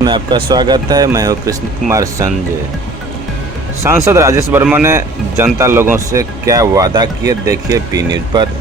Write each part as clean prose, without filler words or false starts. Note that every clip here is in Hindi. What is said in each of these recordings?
में आपका स्वागत है। मैं हूं कृष्ण कुमार संजय। सांसद राजेश वर्मा ने जनता लोगों से क्या वादा किए, देखिए पी न्यूज पर।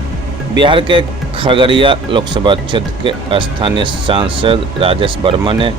बिहार के खगड़िया लोकसभा क्षेत्र के स्थानीय सांसद राजेश वर्मा ने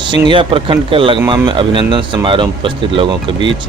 सिंघिया प्रखंड के लगमा में अभिनंदन समारोह में उपस्थित लोगों के बीच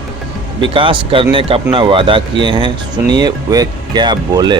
विकास करने का अपना वादा किए हैं। सुनिए वे क्या बोले।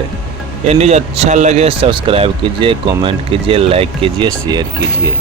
ये न्यूज अच्छा लगे सब्सक्राइब कीजिए, कमेंट कीजिए, लाइक कीजिए, शेयर कीजिए।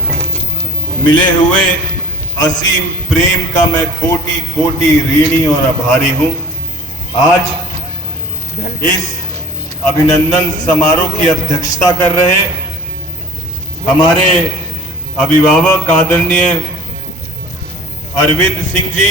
मिले हुए असीम प्रेम का मैं कोटि कोटि ऋणी और आभारी हूं। आज इस अभिनंदन समारोह की अध्यक्षता कर रहे हमारे अभिभावक आदरणीय अरविंद सिंह जी,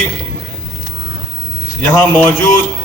यहां मौजूद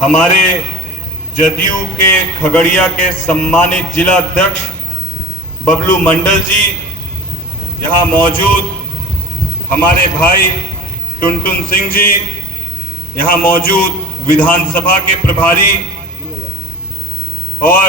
हमारे जदयू के खगड़िया के सम्मानित जिला अध्यक्ष बबलू मंडल जी, यहाँ मौजूद हमारे भाई टुनटुन सिंह जी, यहाँ मौजूद विधानसभा के प्रभारी और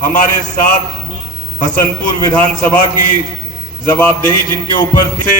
हमारे साथ हसनपुर विधानसभा की जवाबदेही जिनके ऊपर से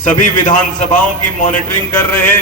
सभी विधानसभाओं की मॉनिटरिंग कर रहे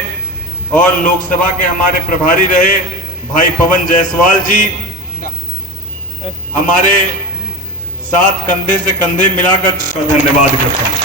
और लोकसभा के हमारे प्रभारी रहे भाई पवन जायसवाल जी, हमारे साथ कंधे से कंधे मिलाकर धन्यवाद करता हूं।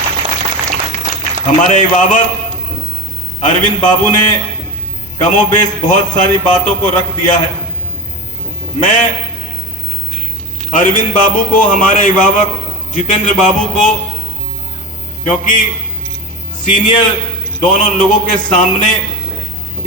हमारे अभिभावक अरविंद बाबू ने कमोबेश बहुत सारी बातों को रख दिया है। मैं अरविंद बाबू को, हमारे अभिभावक जितेंद्र बाबू को, क्योंकि सीनियर दोनों लोगों के सामने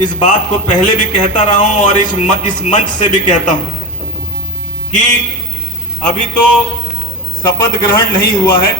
इस बात को पहले भी कहता रहा हूं और इस मंच से भी कहता हूं कि अभी तो शपथ ग्रहण नहीं हुआ है।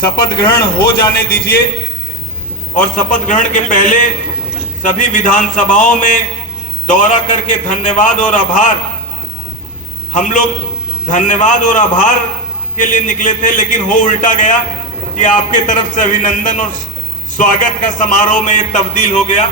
शपथ ग्रहण हो जाने दीजिए और शपथ ग्रहण के पहले सभी विधानसभाओं में दौरा करके धन्यवाद और आभार, हम लोग धन्यवाद और आभार के लिए निकले थे, लेकिन हो उल्टा गया कि आपके तरफ से अभिनंदन और स्वागत का समारोह में तब्दील हो गया।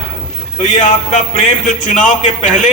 तो ये आपका प्रेम जो चुनाव के पहले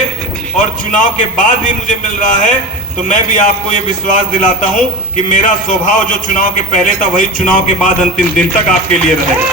और चुनाव के बाद भी मुझे मिल रहा है, तो मैं भी आपको ये विश्वास दिलाता हूं कि मेरा स्वभाव जो चुनाव के पहले था वही चुनाव के बाद अंतिम दिन तक आपके लिए रहेगा।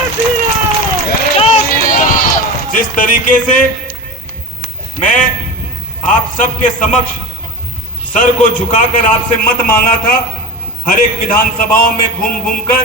जिस तरीके से मैं आप सबके समक्ष सर को झुकाकर आपसे मत मांगा था, हर एक विधानसभाओं में घूम घूमकर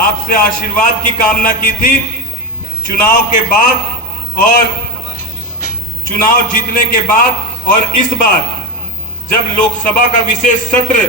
आपसे आशीर्वाद की कामना की थी, चुनाव के बाद और चुनाव जीतने के बाद और इस बार जब लोकसभा का विशेष सत्र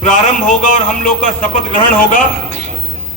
प्रारंभ होगा और हम लोग का शपथ ग्रहण होगा,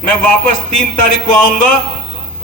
मैं वापस 3 तारीख को आऊंगा।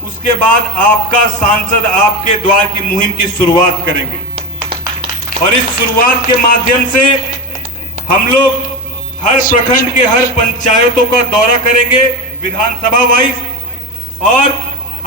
उसके बाद आपका सांसद आपके द्वार की मुहिम की शुरुआत करेंगे और इस शुरुआत के माध्यम से हम लोग हर प्रखंड के हर पंचायतों का दौरा करेंगे विधानसभा वाइज और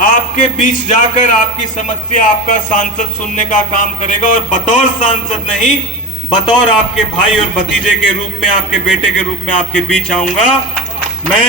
आपके बीच जाकर आपकी समस्या आपका सांसद सुनने का काम करेगा और बतौर सांसद नहीं, बतौर आपके भाई और भतीजे के रूप में, आपके बेटे के रूप में आपके बीच आऊंगा। मैं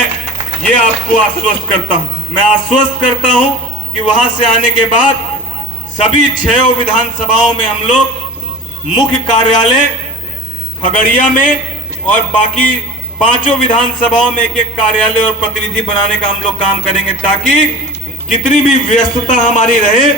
ये आपको आश्वस्त करता हूं। मैं आश्वस्त करता हूं कि वहां से आने के बाद सभी 6 विधानसभाओं में हम लोग मुख्य कार्यालय खगड़िया में और बाकी 5 विधानसभाओं में एक कार्यालय और प्रतिनिधि बनाने का हम लोग काम करेंगे, ताकि कितनी भी व्यस्तता हमारी रहे,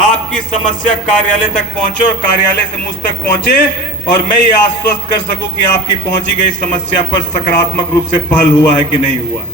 आपकी समस्या कार्यालय तक पहुंचे और कार्यालय से मुझ तक पहुंचे और मैं ये आश्वस्त कर सकूं कि आपकी पहुंची गई समस्या पर सकारात्मक रूप से पहल हुआ है कि नहीं हुआ।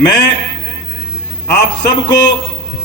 मैं आप सबको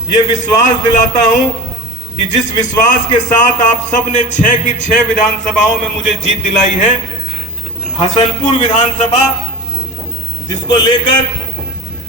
ये विश्वास दिलाता हूं कि जिस विश्वास के साथ आप सब ने 6 की 6 विधानसभाओं में मुझे जीत दिलाई है, हसनपुर विधानसभा जिसको लेकर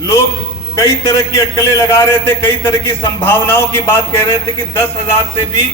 लोग कई तरह की अटकलें लगा रहे थे, कई तरह की संभावनाओं की बात कह रहे थे कि 10,000 से भी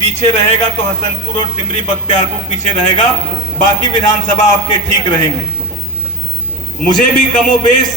पीछे रहेगा तो हसनपुर और सिमरी बख्तियारपुर पीछे रहेगा, बाकी विधानसभा आपके ठीक रहेंगे। मुझे भी कमोबेश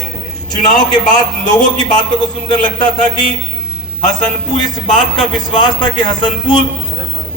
चुनाव के बाद लोगों की बातों को सुनकर लगता था कि हसनपुर, इस बात का विश्वास था कि हसनपुर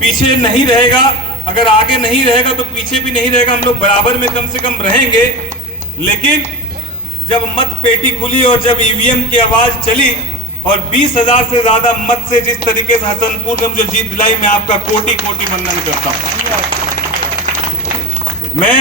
पीछे नहीं रहेगा, अगर आगे नहीं रहेगा तो पीछे भी नहीं रहेगा, हम लोग बराबर में कम से कम रहेंगे। लेकिन जब मत पेटी खुली और जब ईवीएम की आवाज चली और 20,000 से ज्यादा मत से जिस तरीके से हसनपुर ने मुझे जीत दिलाई, मैं आपका कोटि कोटि वंदन करता हूं। मैं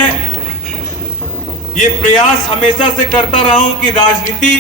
ये प्रयास हमेशा से करता रहा हूं कि राजनीति,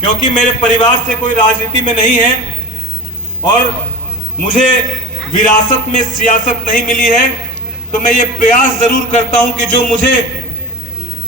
क्योंकि मेरे परिवार से कोई राजनीति में नहीं है और मुझे विरासत में सियासत नहीं मिली है, तो मैं ये प्रयास जरूर करता हूं कि जो मुझे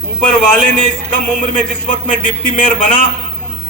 ऊपर वाले ने इस कम उम्र में, जिस वक्त मैं डिप्टी मेयर बना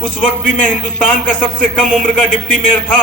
उस वक्त भी मैं हिंदुस्तान का सबसे कम उम्र का डिप्टी मेयर था,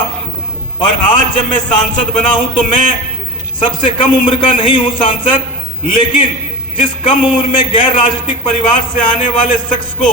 और आज जब मैं सांसद बना हूं तो मैं सबसे कम उम्र का नहीं हूं सांसद, लेकिन जिस कम उम्र में गैर राजनीतिक परिवार से आने वाले शख्स को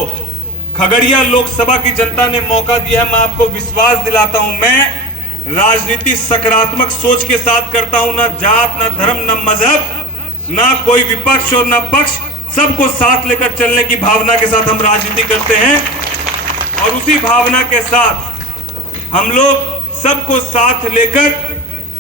खगड़िया लोकसभा की जनता ने मौका दिया है, मैं आपको विश्वास दिलाता हूं, मैं राजनीति सकारात्मक सोच के साथ करता हूं, ना जात, ना धर्म, ना मजहब, ना कोई विपक्ष और ना पक्ष, सबको साथ लेकर चलने की भावना के साथ हम राजनीति करते हैं। और उसी भावना के साथ हम लोग सबको साथ लेकर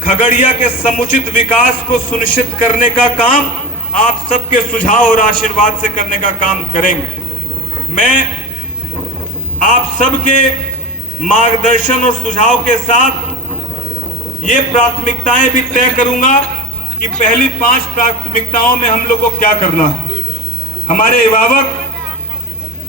खगड़िया के समुचित विकास को सुनिश्चित करने का काम आप सबके सुझाव और आशीर्वाद से करने का काम करेंगे। मैं आप सबके मार्गदर्शन और सुझाव के साथ ये प्राथमिकताएं भी तय करूंगा कि पहली 5 प्राथमिकताओं में हम लोग को क्या करना है। हमारे अभिभावक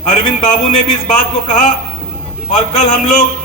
अरविंद बाबू ने भी इस बात को कहा, और कल हम लोग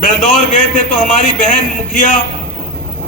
बेलदौर गए थे तो हमारी बहन मुखिया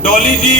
डॉली जी,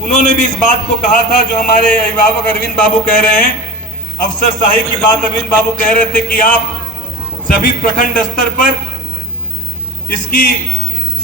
उन्होंने भी इस बात को कहा था जो हमारे अभिभावक अरविंद बाबू कह रहे हैं। अफसर शाही की बात अरविंद बाबू कह रहे थे कि आप सभी प्रखंड स्तर पर इसकी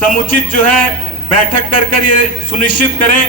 समुचित जो है बैठक कर ये सुनिश्चित करें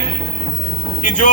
कि जो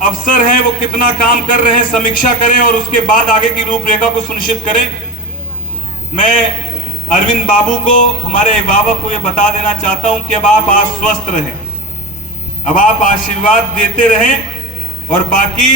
अफसर हैं वो कितना काम कर रहे हैं, समीक्षा करें और उसके बाद आगे की रूपरेखा को सुनिश्चित करें। मैं अरविंद बाबू को, हमारे अभिभावक को ये बता देना चाहता हूं कि अब आप आश्वस्त रहें, अब आप आशीर्वाद देते रहें और बाकी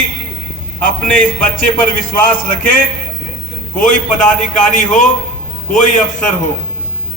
अपने इस बच्चे पर विश्वास रखें। कोई पदाधिकारी हो, कोई अफसर हो,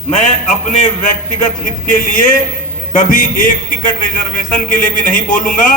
मैं अपने व्यक्तिगत हित के लिए कभी एक टिकट रिजर्वेशन के लिए भी नहीं बोलूंगा,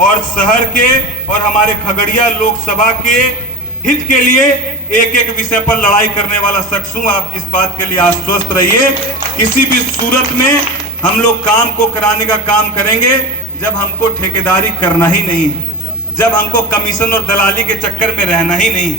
और शहर के और हमारे खगड़िया लोकसभा के हित के लिए एक एक विषय पर लड़ाई करने वाला शख्स हूं। आप इस बात के लिए आश्वस्त रहिए। किसी भी सूरत में हम लोग काम को कराने का काम करेंगे जब हमको ठेकेदारी करना ही नहीं, जब हमको कमीशन और दलाली के चक्कर में रहना ही नहीं,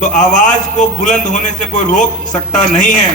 तो आवाज को बुलंद होने से कोई रोक सकता नहीं है।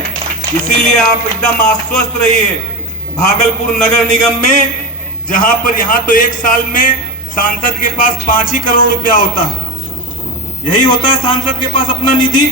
इसीलिए आप एकदम आश्वस्त रहिए। भागलपुर नगर निगम में जहां पर यहाँ तो एक साल में सांसद के पास 5 ही करोड़ रुपया होता है, यही होता है सांसद के पास अपना निधि,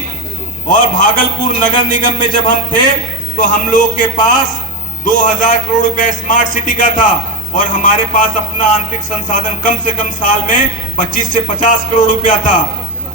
और भागलपुर नगर निगम में जब हम थे तो हम लोगों के पास 2000 करोड़ रुपया स्मार्ट सिटी का था, और हमारे पास अपना आंतरिक संसाधन कम से कम साल में 25 से 50 करोड़ रुपया था।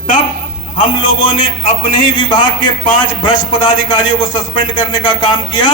तब हम लोगों ने अपने ही विभाग के 5 भ्रष्ट पदाधिकारियों को सस्पेंड करने का काम किया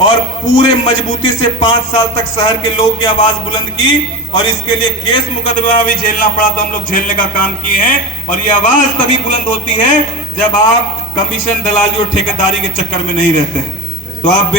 और पूरे मजबूती से 5 साल तक शहर के लोग की आवाज बुलंद की, और इसके लिए केस मुकदमा भी झेलना पड़ा तो हम लोग झेलने का काम किए हैं। और ये आवाज तभी बुलंद होती है जब आप कमीशन, दलाली और ठेकेदारी के चक्कर में नहीं रहते हैं। तो आप